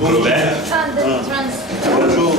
Robert. Bonjour.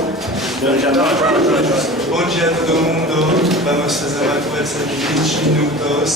Bom dia a todo mundo. Vamos fazer uma conversa de 20 minutos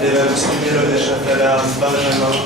e vamos primeiro deixar falar Benjamin,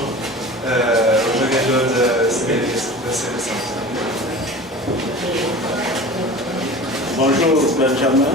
o jogador da seleção. Bonjour Benjamin.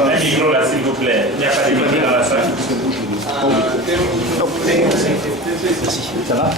Un micro là s'il vous plaît. Il n'y a pas de micro dans la salle. Ça va?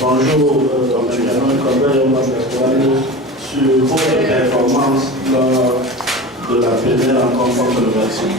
Bonjour, Benjamin Colbert, sur votre performance lors de la première rencontre contre le Mexique.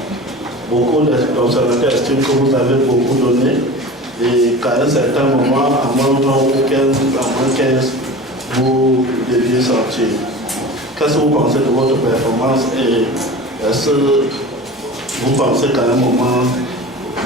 Beaucoup d'observateurs estiment que vous avez beaucoup donné et qu'à un certain moment, à moins 20 ou 15, vous deviez sortir. Qu'est-ce que vous pensez de votre performance et est-ce que vous pensez qu'à un moment,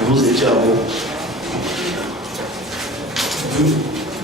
vous étiez à bout?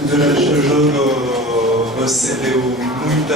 Durante o jogo você deu muito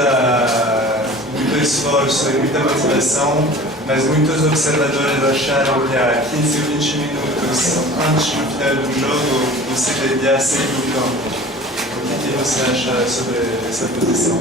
esforço e muita motivação, mas muitos observadores acharam que há 15 ou 20 minutos antes do final do jogo você devia sair do campo. O que você acha sobre essa posição?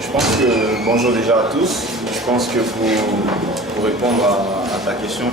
Je pense que, bonjour déjà à tous, je pense que pour répondre à ta question,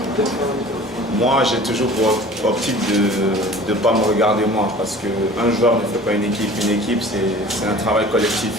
moi j'ai toujours pour optique de ne pas me regarder moi, parce qu'un joueur ne fait pas une équipe c'est un travail collectif.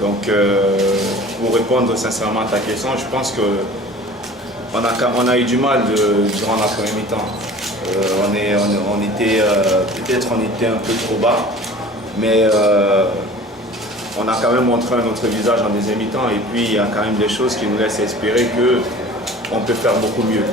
Donc pour répondre sincèrement à ta question, je pense qu'on a eu du mal durant la première mi-temps. Peut-être on était un peu trop bas, mais on a quand même montré un autre visage en deuxième mi-temps et puis il y a quand même des choses qui nous laissent espérer qu'on peut faire beaucoup mieux.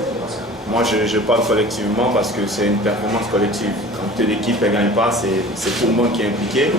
Moi je parle collectivement parce que c'est une performance collective. Quand l'équipe ne gagne pas, c'est tout le monde qui est impliqué.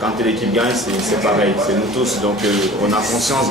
Quand l'équipe gagne, c'est pareil, c'est nous tous. Donc on a conscience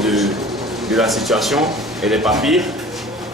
de la situation, elle n'est pas pire.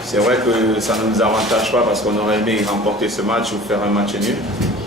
C'est vrai que ça ne nous avantage pas parce qu'on aurait aimé remporter ce match ou faire un match nul.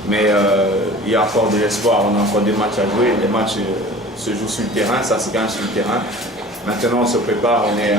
Mais il y a encore de l'espoir, on a encore des matchs à jouer. Les matchs se jouent sur le terrain, ça se gagne sur le terrain. Maintenant on se prépare, on est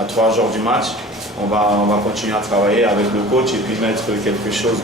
à 3 jours du match. On va continuer à travailler avec le coach et puis mettre quelque chose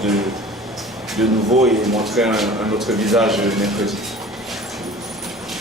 de nouveau et montrer un autre visage mercredi.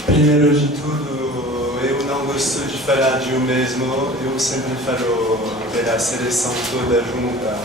Primeiro de tudo, eu não gosto de falar de eu mesmo, eu sempre falo pela seleção toda junta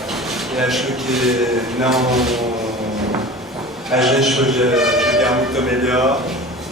e acho que a gente pode jogar muito melhor,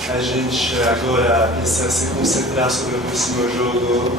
a gente agora precisa se concentrar sobre o próximo jogo,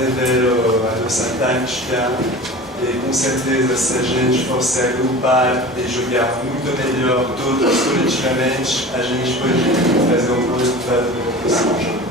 rever a nossa tática e com certeza se a gente fosse agrupar e jogar muito melhor todos coletivamente, a gente pode fazer um bom resultado no próximo jogo.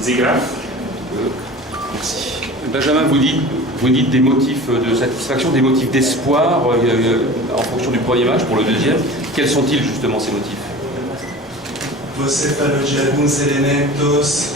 Zigra. Merci. Benjamin, vous dites des motifs de satisfaction, des motifs d'espoir en fonction du premier match pour le deuxième. Quels sont-ils justement ces motifs? Você falou de alguns elementos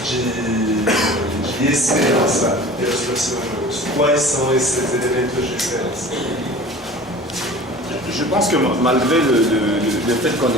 de esperança pelos próximos jogos. Quais são esses elementos de esperança? Je pense que malgré le fait qu'on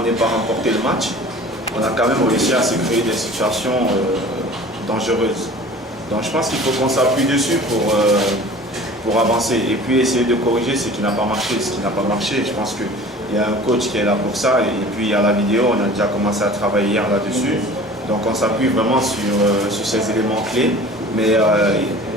n'ait pas remporté le match, on a quand même réussi à se créer des situations dangereuses. Donc je pense qu'il faut qu'on s'appuie dessus pour avancer et puis essayer de corriger ce qui n'a pas marché. Ce qui n'a pas marché, je pense qu'il y a un coach qui est là pour ça et puis il y a la vidéo, on a déjà commencé à travailler hier là-dessus. Donc on s'appuie vraiment sur ces éléments clés. Mais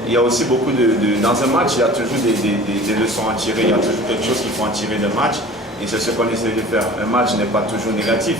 il y a aussi beaucoup dans un match, il y a toujours des leçons à tirer, il y a toujours quelque chose qu'il faut en tirer d'un match et c'est ce qu'on essaie de faire. Un match n'est pas toujours négatif.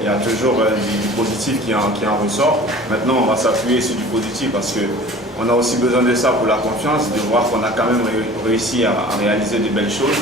Il y a toujours du positif qui en ressort. Maintenant, on va s'appuyer sur du positif parce qu'on a aussi besoin de ça pour la confiance, de voir qu'on a quand même réussi à réaliser de belles choses,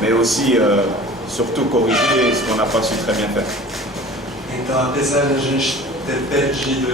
mais aussi, surtout, corriger ce qu'on n'a pas su très bien faire.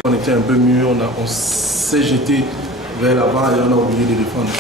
On était un peu mieux, on s'est jeté vers l'avant et on a oublié de défendre.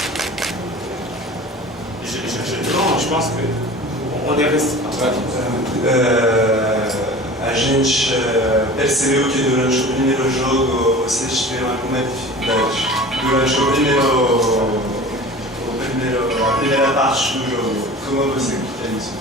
Non, je pense qu'on est resté. A gente percebeu que durante o primeiro jogo vocês tiveram alguma dificuldade. Durante a primeira parte do jogo, como você quer isso?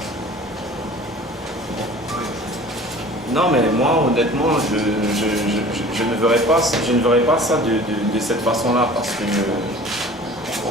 Non, mais moi, honnêtement, je ne verrais pas ça de cette façon-là, parce que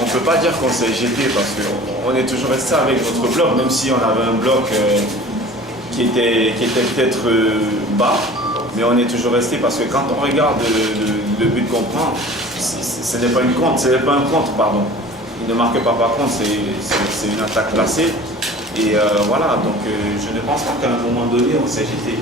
on ne peut pas dire qu'on s'est jeté, parce qu'on est toujours resté avec notre bloc, même si on avait un bloc qui était peut-être bas, mais on est toujours resté, parce que quand on regarde le but qu'on prend, ce n'est pas un contre, pardon. Il ne marque pas par contre, c'est une attaque placée. Et voilà, donc je ne pense pas qu'à un moment donné, on s'est jeté.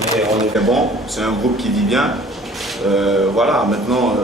Mais on était bon, c'est un groupe qui vit bien. Voilà, maintenant,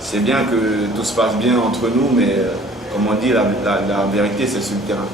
c'est bien que tout se passe bien entre nous, mais comme on dit, la vérité, c'est sur le terrain.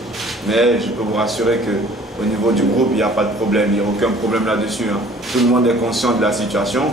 Mais je peux vous rassurer qu'au niveau du groupe, il n'y a pas de problème, il n'y a aucun problème là-dessus. Hein. Tout le monde est conscient de la situation.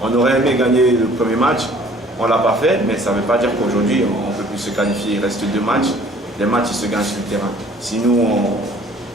On aurait aimé gagner le premier match, on ne l'a pas fait, mais ça ne veut pas dire qu'aujourd'hui, on ne peut plus se qualifier. Il reste 2 matchs, les matchs, ils se gagnent sur le terrain. Si nous,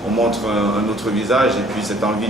on montre un autre visage et puis cette envie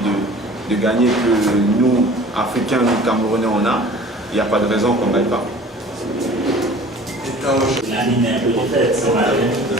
de gagner que nous, Africains, nous, Camerounais, on a, il n'y a pas de raison qu'on ne gagne pas. La ligne est un peu défaite ce matin, tout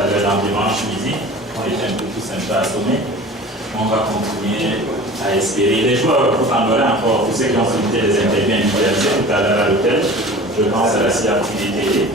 à l'heure en dimanche midi, on était un peu tous un peu assommés. On va continuer à espérer. Les joueurs, pour Angola encore, tous ceux qui ont sollicité des interviews individualisées tout à l'heure à l'hôtel, je pense à la CIAPTD,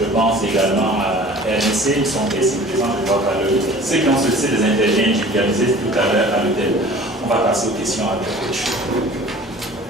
je pense également à RNC, ils sont ici présents, je ne vois pas le. Ceux qui ont sollicité des interviews individualisées tout à l'heure à l'hôtel. On va passer aux questions avec le coach.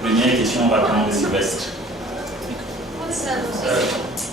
Première question, on va prendre Sylvestre.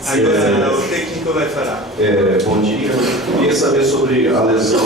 Agora o técnico vai falar. Bom dia. Queria saber sobre a lesão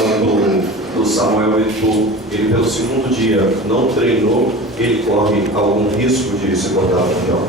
do Samuel Eto'o. Ele, pelo segundo dia, não treinou. Ele corre algum risco de se cortar no mundial?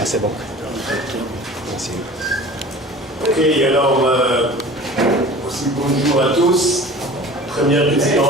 Ah, c'est bon. Merci. Ok, alors, aussi bonjour à tous. Première question,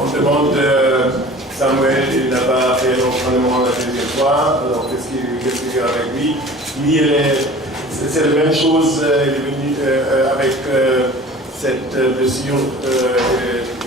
on demande Samuel, il n'a pas fait l'entraînement la deuxième fois, alors qu'est-ce qu'il y a avec lui? Lui, c'est la même chose, il est venu avec cette blessure,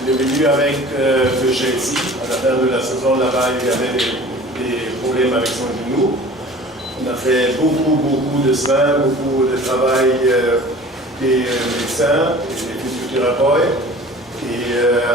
il est venu avec le Chelsea. À la fin de la saison, là-bas, il y avait des problèmes avec son genou. On a fait beaucoup de soins, beaucoup de travail des médecins, des physiothérapeutes. Et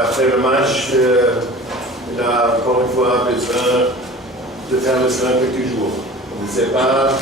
après le match, il a encore une fois besoin de faire le soin quelques jours. On ne sait pas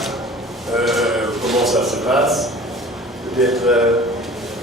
comment ça se passe. Peut-être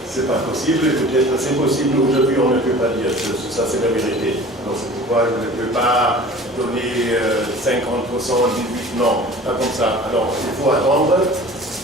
c'est pas possible, peut-être c'est possible. Aujourd'hui, on ne peut pas dire que ça c'est la vérité. Donc c'est pourquoi je ne peux pas donner 50%, 18%, non, pas comme ça. Alors il faut attendre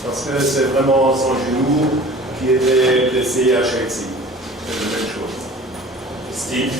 parce que c'est vraiment son genou qui était blessé à Chelsea. C'est la même chose. Steve.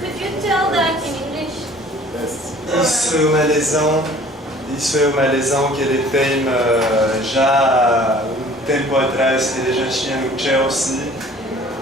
Could you tell that in English? Isso é uma lesão que ele tem já um tempo atrás, que ele já tinha no Chelsea.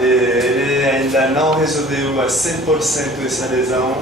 E ele ainda não resolveu a 100% essa lesão,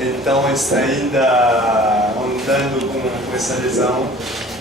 então está ainda andando com essa lesão.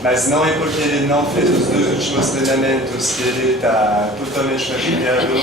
Mas não é porque ele não fez os 2 últimos treinamentos que ele está totalmente machucado,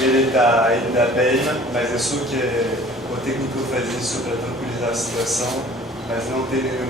ele está ainda bem, mas é só que o técnico faz isso para tranquilizar a situação, mas não tem nenhum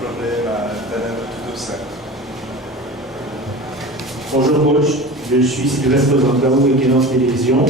problema, está dando tudo certo. Bonjour coach, je suis Sylvestre Zankaou et Guénos Télévision.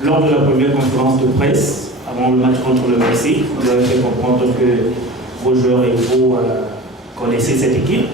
Lors de la première conférence de presse, avant le match contre le Messi, vous avez fait comprendre que vos joueurs et vous connaissez cette équipe,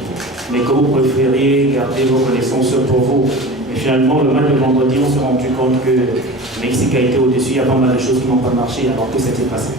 mais que vous préférez garder vos connaissances pour vous. Et finalement, le match de vendredi, on s'est rendu compte que le Mexique a été au-dessus, il y a pas mal de choses qui n'ont pas marché, alors que c'était passé.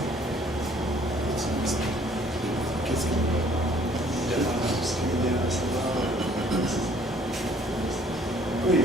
Oui.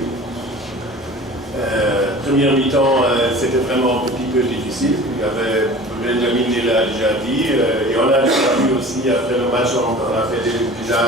Première mi-temps, c'était vraiment un petit peu difficile. Il y avait Benjamin, il a déjà dit, et on a déjà vu aussi après le match, on a fait déjà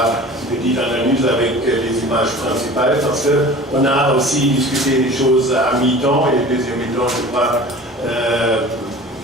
une petite analyse avec les images principales, parce qu'on a aussi discuté des choses à mi-temps, et deuxième mi-temps, je crois,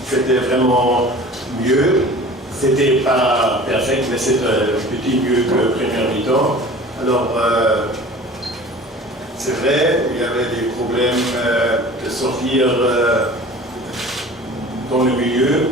c'était vraiment mieux. C'était pas perfect, mais c'était un petit mieux que première mi-temps. Alors, c'est vrai, il y avait des problèmes de sortir dans le milieu.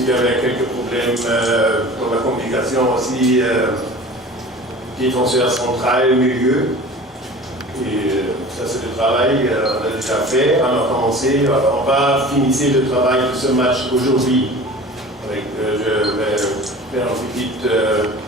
il y avait quelques problèmes pour la communication aussi, défenseur central, milieu. Et ça, c'est le travail qu'on a déjà fait. On a commencé, on va finir le travail de ce match aujourd'hui. Je vais faire une petite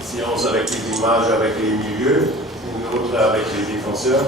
séance avec les images, avec les milieux, une autre avec les défenseurs,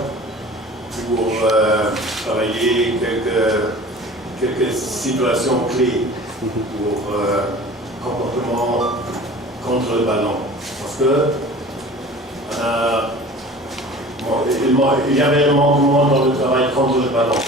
pour travailler quelques situations clés pour comportement contre le ballon. Parce que il y avait un manquement dans le travail contre le ballon.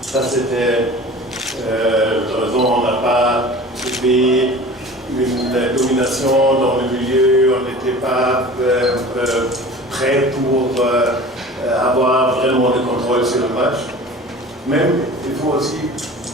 Ça, c'était la raison. On n'a pas trouvé une domination dans le milieu. On n'était pas prêt pour avoir vraiment le contrôle sur le match. Même, il faut aussi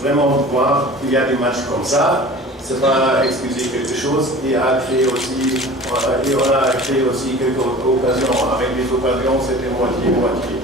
vraiment voir qu'il y a des matchs comme ça. C'est pas excuser quelque chose. On a créé aussi quelques occasions. Avec les occasions, c'était moitié-moitié.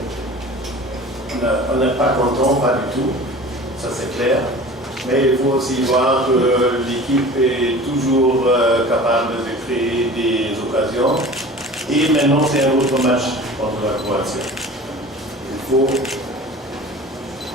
On n'est pas content, pas du tout. Ça, c'est clair. Mais il faut aussi voir que l'équipe est toujours capable de créer des occasions. Et maintenant, c'est un autre match contre la Croatie. Il faut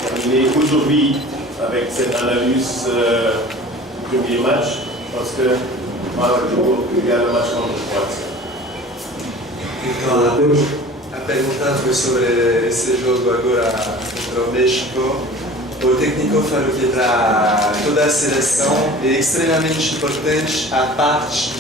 terminer aujourd'hui avec cette analyse du premier match, parce que il y a le match contre la Croacia. Então, a pergunta foi sobre esse jogo agora contra o México. O técnico falou que para toda a seleção é extremamente importante a parte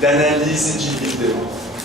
de análise de vídeo.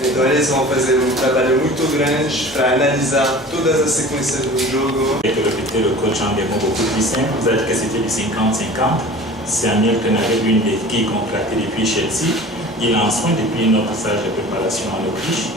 Então eles vão fazer trabalho muito grande para analisar todas as sequências do jogo. Avec le coach en démon beaucoup plus simple, vous avez dit que c'était du 50-50. Samuel Canary, l'une des équipes contractées depuis Chelsea, il en soin depuis notre passage de préparation en Autriche.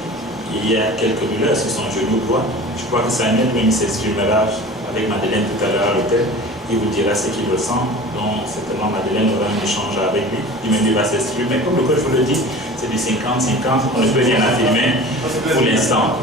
Il y a quelques douleurs sur son genou droit. Je crois que Samuel, même s'exprimera avec Madeleine tout à l'heure à l'hôtel, il vous dira ce qu'il ressent. Donc certainement Madeleine aura un échange avec lui. Lui-même il va s'exprimer. Mais comme le coach vous le dit, c'est du 50-50. On ne peut rien affirmer pour l'instant.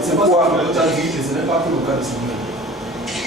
C'est pourquoi le coach a dit que ce n'est pas que le cas de Samuel.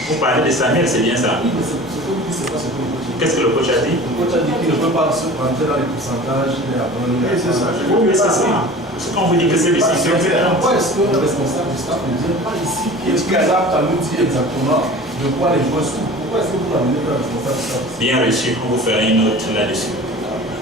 Vous parlez de Samuel, c'est bien ça? Oui, mais ce que vous dites, c'est pas ce que le coach a dit. Qu'est-ce que le coach a dit? Le coach a dit qu'il ne peut pas se rentrer dans les pourcentages et après. Oui, c'est ça. Oui, mais c'est ça. Quand on vous dit que c'est des décisions différentes. Pourquoi est-ce que le responsable du staff ne vient pas ici qui est plus apte à nous dire exactement de quoi les joueurs sont? Pourquoi est-ce que vous n'amenez pas le responsable du staff? Bien reçu, on vous fera une note là-dessus.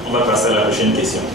On va passer à la prochaine question.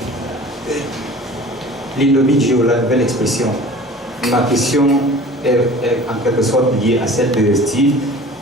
L'indomie la nouvelle expression. Ma question est en quelque sorte liée à celle de Steve.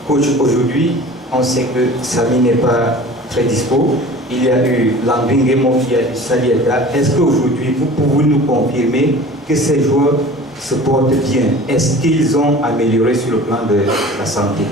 Coach, aujourd'hui, on sait que Samy n'est pas très dispo. Il y a eu Landringemo, il y a eu Salieta. Est-ce qu'aujourd'hui, vous pouvez nous confirmer que ces joueurs se portent bien? Est-ce qu'ils ont amélioré sur le plan de la santé?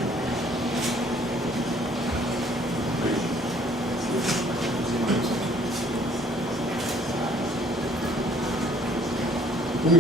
Oui.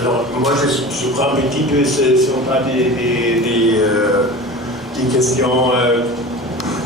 Alors, moi, je crois un petit peu, ce ne sont pas des questions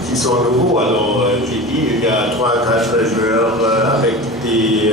qui sont nouveaux. Alors, j'ai dit, il y a 3-4 joueurs avec des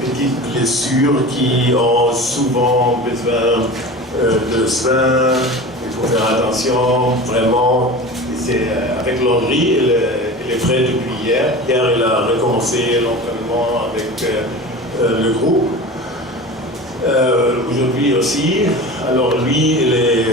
petites blessures qui ont souvent besoin de soins. Il faut faire attention, vraiment. C'est avec Landry, il est frais depuis hier. Hier, il a recommencé l'entraînement avec le groupe. Aujourd'hui aussi. Alors lui, il est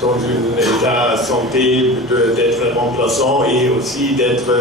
dans un état de santé d'être remplaçant et aussi d'être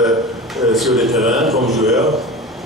sur le terrain comme joueur.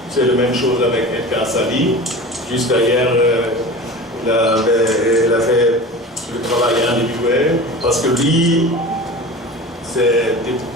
C'est la même chose avec Edgar Sali. Juste hier, il a fait le travail individuel parce que lui, c'est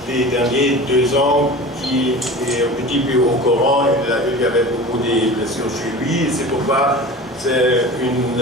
les derniers 2 ans qui est un petit peu au courant. Il y avait beaucoup de blessures chez lui. C'est pourquoi c'est une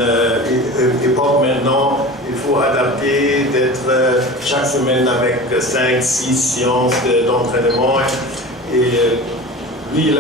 époque maintenant, il faut adapter, d'être chaque semaine avec 5-6 séances d'entraînement. Et lui,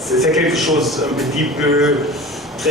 c'est quelque chose un petit peu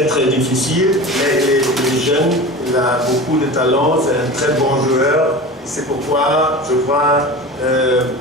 très difficile, mais il est jeune, il a beaucoup de talent, c'est un très bon joueur. C'est pourquoi je crois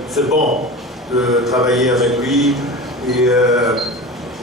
c'est bon de travailler avec lui. Et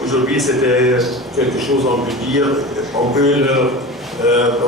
aujourd'hui, c'était quelque chose, on peut dire, on peut leur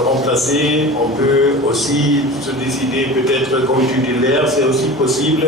remplacer. On peut aussi se décider, peut-être, comme tu dis, l'air, c'est aussi possible,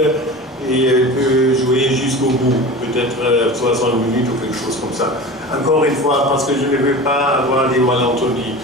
et elle peut jouer jusqu'au bout, peut-être 60 minutes ou quelque chose comme ça. Encore une fois, parce que je ne veux pas avoir des malentendus.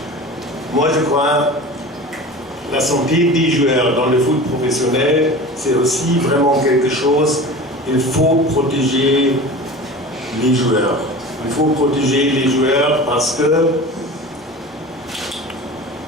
Moi, je crois la santé des joueurs dans le foot professionnel, c'est aussi vraiment quelque chose. Il faut protéger les joueurs. Il faut protéger les joueurs parce que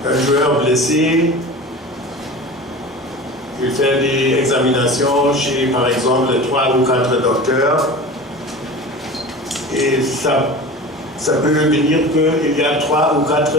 un joueur blessé, il fait des examinations chez, par exemple, 3 ou 4 docteurs, et ça peut venir qu'il y a 3 ou 4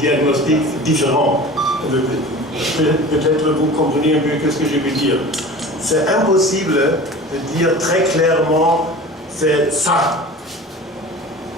diagnostics différents. Peut-être vous comprenez un peu ce que je veux dire. C'est impossible de dire très clairement c'est ça.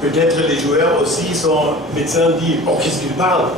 Peut-être les joueurs aussi sont médecins disent oh qu'est-ce qu'ils parlent?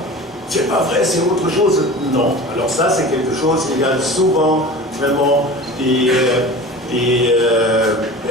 C'est pas vrai, c'est autre chose. Non. Alors ça c'est quelque chose, il y a souvent vraiment des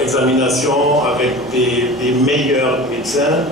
examinations avec des meilleurs médecins.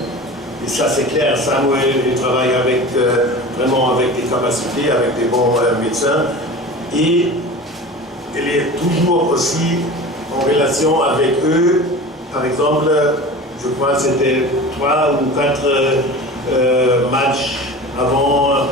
Et ça c'est clair, Samuel il travaille avec, vraiment avec des capacités, avec des bons médecins. Et il est toujours aussi en relation avec eux. Par exemple, je crois que c'était 3 ou 4 matchs avant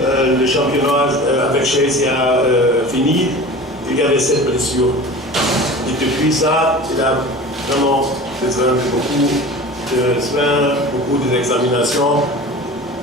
le championnat avec Chelsea a fini. Il y avait cette blessure. Et depuis ça, il a vraiment besoin de beaucoup de soins, beaucoup d'examinations.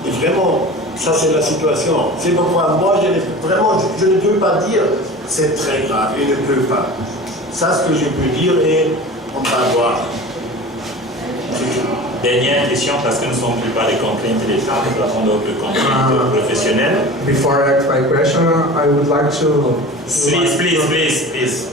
Et vraiment, ça c'est la situation. C'est pourquoi moi, je ne peux pas dire c'est très grave, je ne peux pas. Ça, ce que je peux dire, et on va voir. Dernière question, parce que nous ne sommes plus par les contraintes de l'État, nous avons d'autres contraintes professionnelles. Before I ask my question, I would like to... Please.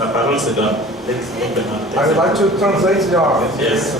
La parole se donne. I would like to translate your... Yes.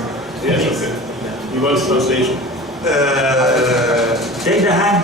You want translation? Take the hand.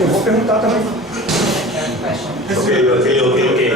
Eu vou perguntar também. Ok.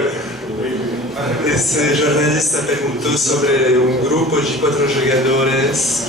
Esse jornalista perguntou sobre grupo de 4 jogadores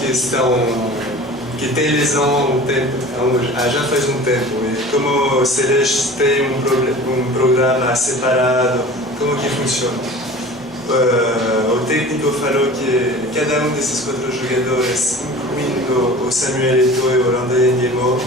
que tem lesão há um tempo, já faz um tempo. E como se eles têm programa separado, como que funciona? O técnico falou que cada desses 4 jogadores, incluindo o Samuel Eto'o e o Landry Nguemo,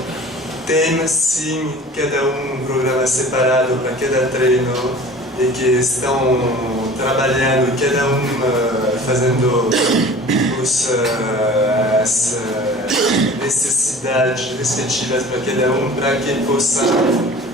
tem sim cada programa separado para cada treino e que estão trabalhando, cada fazendo as necessidades respectivas para cada para que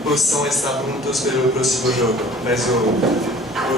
possam estar prontos para o próximo jogo. Mas o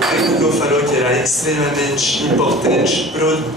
técnico falou que era extremamente importante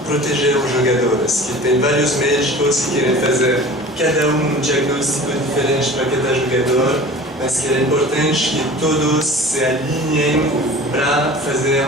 proteger os jogadores, que tem vários médicos que querem fazer cada diagnóstico diferente para cada jogador, mas que é importante que todos se alinhem para fazer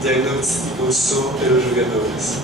diagnóstico só pelos jogadores,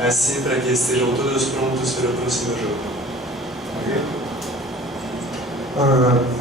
assim para que estejam todos prontos para o próximo jogo. Okay?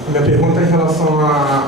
Minha pergunta é em relação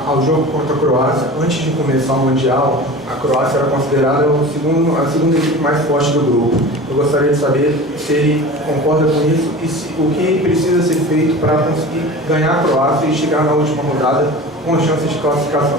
ao jogo contra a Croácia. Antes de começar o Mundial, a Croácia era considerada a segunda equipe mais forte do grupo. Eu gostaria de saber se ele concorda com isso e o que precisa ser feito para conseguir ganhar a Croácia e chegar na última rodada com chances de classificação.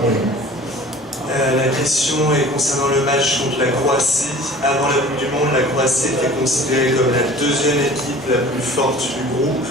La question est concernant le match contre la Croatie. Avant la Coupe du Monde, la Croatie était considérée comme la deuxième équipe la plus forte du groupe.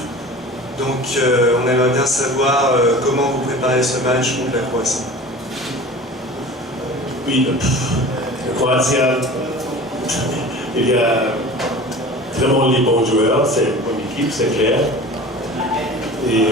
Donc on aimerait bien savoir comment vous préparez ce match contre la Croatie. Oui, la Croatie, il y a vraiment les bons joueurs, c'est une bonne équipe, c'est clair. Et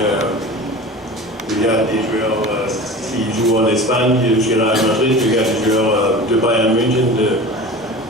il y a des joueurs, s'ils jouent en Espagne, du Real Madrid, il y a des joueurs de Bayern München, de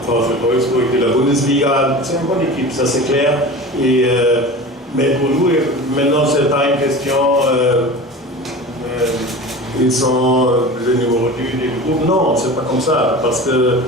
VfL Wolfsburg, de la Bundesliga, c'est une bonne équipe, ça c'est clair. Et mais pour nous, maintenant, ce n'est pas une question, ils sont le numéro 2 du groupe. Non, c'est pas comme ça, parce que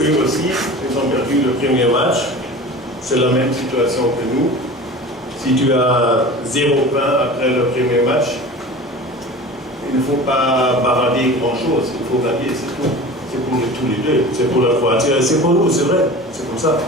eux aussi, ils ont perdu le premier match. C'est la même situation que nous. Si tu as 0 points après le premier match, il ne faut pas barader grand-chose, il faut gagner, c'est tout. C'est pour tous les deux, c'est pour la Croatie, c'est pour nous, c'est vrai, c'est comme ça.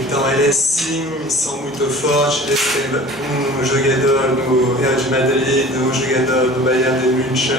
Então eles sim são muito fortes, eles têm jogador no Real de Madrid, jogador no Bayern de München,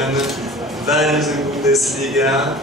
vários em Bundesliga.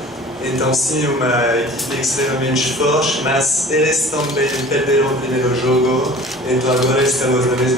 Então sim, uma equipe extremamente forte, mas eles também perderam o primeiro jogo, então agora estamos na mesma